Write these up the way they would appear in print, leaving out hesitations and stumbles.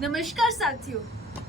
नमस्कार साथियों,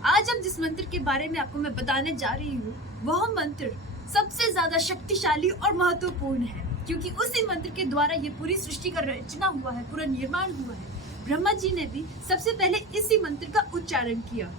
आज हम जिस मंत्र के बारे में आपको मैं बताने जा रही हूँ वह मंत्र सबसे ज्यादा शक्तिशाली और महत्वपूर्ण है, क्योंकि उसी मंत्र के द्वारा ये पूरी सृष्टि का रचना हुआ है, पूरा निर्माण हुआ है। ब्रह्मा जी ने भी सबसे पहले इसी मंत्र का उच्चारण किया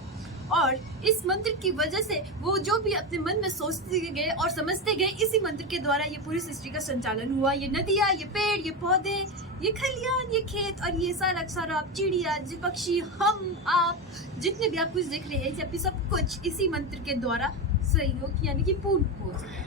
और इस मंत्र की वजह से वो जो भी अपने मन में सोचते गए और समझते गए, इसी मंत्र के द्वारा ये पूरी सृष्टि का संचालन हुआ। ये नदियाँ, ये पेड़, ये पौधे, ये खलियान, ये खेत और ये सारा चिड़िया, पक्षी, हम, आप, जितने भी आप कुछ देख रहे हैं, जबकि सब कुछ इसी मंत्र के द्वारा सहयोग यानी कि पूर्ण हो सका।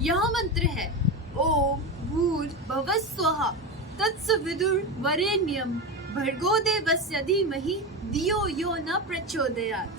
यह मंत्र है ओम भूर्भुवः स्वः तत्सवितुर्वरेण्यं भर्गो देवस्य धीमहि धियो यो न प्रचोदयात्।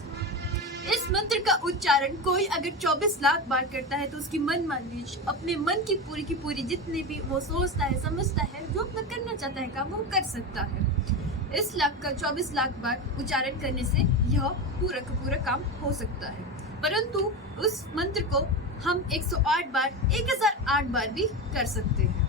इस मंत्र का उच्चारण कोई अगर 24 लाख बार करता है तो उसकी मन मालिश अपने मन की पूरी जितने भी वो सोचता है, समझता है, जो अपना करना चाहता है काम वो कर सकता है। इस 24 लाख बार उच्चारण करने से यह पूरा का पूरा काम हो सकता है, परंतु उस मंत्र को हम 108 बार, 1008 बार भी कर सकते हैं।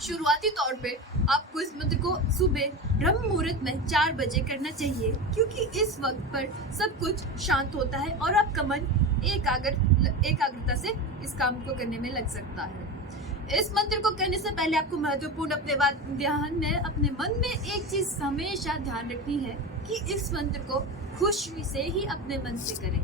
शुरुआती तौर पे आपको इस मंत्र को सुबह ब्रह्म मुहूर्त में 4 बजे करना चाहिए, क्योंकि इस वक्त पर सब कुछ शांत होता है और आपका मन एकाग्रता से इस काम को करने में लग सकता है। इस मंत्र को करने से पहले आपको महत्वपूर्ण अपने मन में एक चीज हमेशा ध्यान रखनी है कि इस मंत्र को खुशी से ही अपने मन से करें।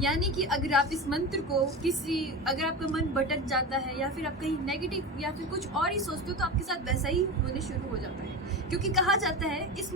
यानी कि अगर आप इस मंत्र को अगर आपका मन भटक जाता है या फिर आप कहीं नेगेटिव या फिर कुछ और ही सोचते हो तो आपके साथ वैसा ही होने शुरू हो जाता है, क्योंकि कहा जाता है इस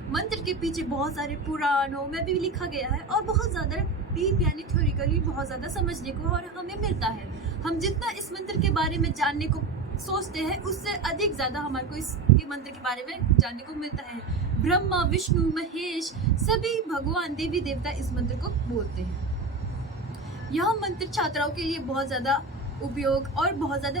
मंत्र के पीछे बहुत सारे पुराणों में भी लिखा गया है और बहुत ज्यादा डीप यानी थ्योरिकली बहुत ज्यादा समझने को और हमें मिलता है। हम जितना इस मंत्र के बारे में जानने को सोचते हैं उससे अधिक ज्यादा हमारे को इसके मंत्र के बारे में जानने को मिलता है। ब्रह्मा, विष्णु, महेश, सभी भगवान, देवी देवता इस मंत्र को बोलते हैं। यह मंत्र छात्राओं के लिए बहुत ज्यादा उपयोग और बहुत ज्यादा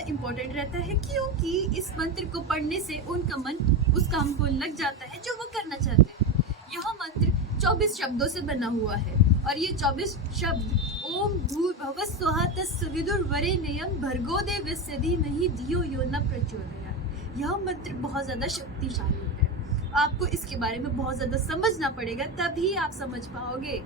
इम्पोर्टेंट रहता है, क्योंकि इस मंत्र को पढ़ने से उनका मन उस काम को लग जाता है जो वो करना चाहते हैं। यह मंत्र 24 शब्दों से बना हुआ है और ये 24 शब्द ओम भूर्भुवः स्वः तत्सवितुर्वरेण्यं भर्गो देवस्य धीमहि धियो यो न प्रचोदयात्। यह मंत्र बहुत ज्यादा शक्तिशाली है, आपको इसके बारे में बहुत ज्यादा समझना पड़ेगा, तभी आप समझ पाओगे।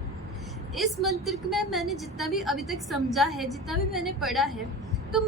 इस मंत्र में मैंने जितना भी अभी तक समझा है, जितना भी मैंने पढ़ा है, तो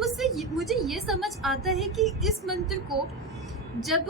मुझे ये समझ आता है कि इस मंत्र को जब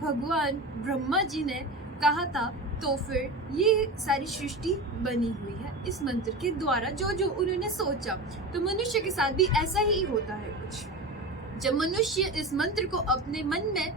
भगवान ब्रह्मा जी ने कहा था तो फिर ये सारी सृष्टि बनी हुई है इस मंत्र के द्वारा। जो उन्होंने सोचा, तो मनुष्य के साथ भी ऐसा ही होता है कुछ। जब मनुष्य इस मंत्र को अपने मन में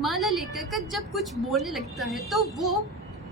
माला लेकर जब कुछ बोलने लगता है तो वो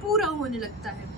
पूरा होने लगता है।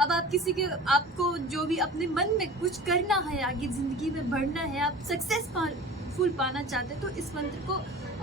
अब आपको जो भी अपने मन में कुछ करना है, आगे जिंदगी में बढ़ना है, आप सक्सेसफुल पाना चाहते हैं, तो इस मंत्र को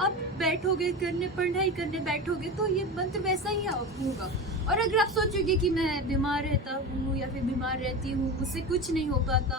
आप बैठोगे करने, पढ़ाई करने बैठोगे तो ये मंत्र वैसा ही होगा। और अगर आप सोचोगे कि मैं बीमार रहता हूँ या फिर बीमार रहती हूँ, मुझसे कुछ नहीं हो पाता,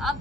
आप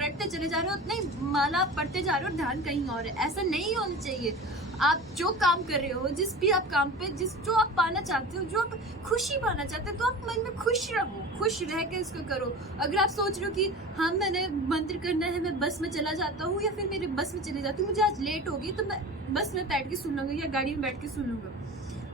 रटते चले जा रहे हो, नहीं, माला आप पढ़ते जा रहे हो, ध्यान कहीं और है, ऐसा नहीं होना चाहिए। आप जो काम कर रहे हो, जिस भी आप काम पे जो आप पाना चाहते हो, जो आप खुशी पाना चाहते हो, तो आप मन में खुश रहो, खुश रह के इसको करो। अगर आप सोच रहे हो कि हाँ मैंने मंत्र करना है, मैं बस में चला जाता हूँ या फिर मेरे बस में चले जाती हूँ, मुझे आज लेट होगी तो मैं बस में बैठ के सुन लूँगा या गाड़ी में बैठ के सुन लूँगा,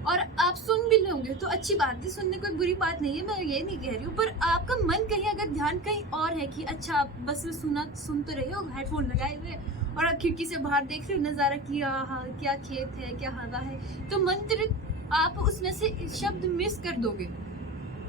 और आप सुन भी लोगे तो अच्छी बात है, सुनने कोई बुरी बात नहीं है, मैं ये नहीं कह रही हूँ, पर आपका मन कहीं अगर ध्यान कहीं और है कि अच्छा आप बस में सुन तो रहे हो हेडफोन लगाए हुए और आप खिड़की से बाहर देख रहे हो नज़ारा कि हाँ क्या खेत है, क्या हवा है, तो मंत्र आप उसमें से शब्द मिस कर दोगे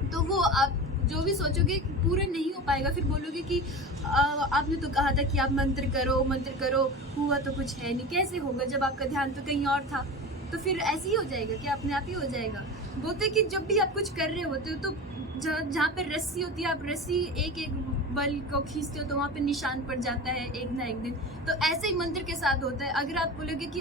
तो वो आप जो भी सोचोगे पूरे नहीं हो पाएगा। फिर बोलोगे कि आपने तो कहा था कि आप मंत्र करो, हुआ तो कुछ है नहीं, कैसे होगा जब आपका ध्यान तो कहीं और था। तो फिर ऐसे ही हो जाएगा कि अपने आप ही हो जाएगा। बोलते कि जब भी आप कुछ कर रहे होते हो तो जहाँ पे रस्सी होती है, आप रस्सी एक बल को खींचते हो तो वहाँ पे निशान पड़ जाता है एक ना एक दिन। तो ऐसे ही मंत्र के साथ होता है। अगर आप बोलोगे कि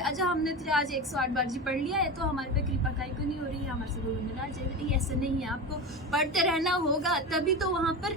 अच्छा हमने आज 108 बार जी पढ़ लिया है तो हमारे पे कृपा काहे को नहीं हो रही है, हमारे से गोविंद नाराज है, नहीं, ऐसा नहीं है। आपको पढ़ते रहना होगा, तभी तो वहाँ पर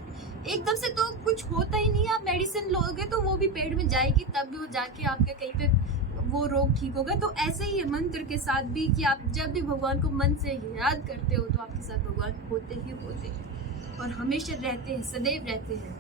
एकदम से तो कुछ होता ही नहीं है। आप मेडिसिन लोगे तो वो भी पेट में जाएगी, तब भी वो जाके आपके कहीं पे वो रोग ठीक होगा। तो ऐसे ही है मंत्र के साथ भी कि आप जब भी भगवान को मन से याद करते हो तो आपके साथ भगवान होते ही होते हैं और हमेशा रहते हैं, सदैव रहते हैं।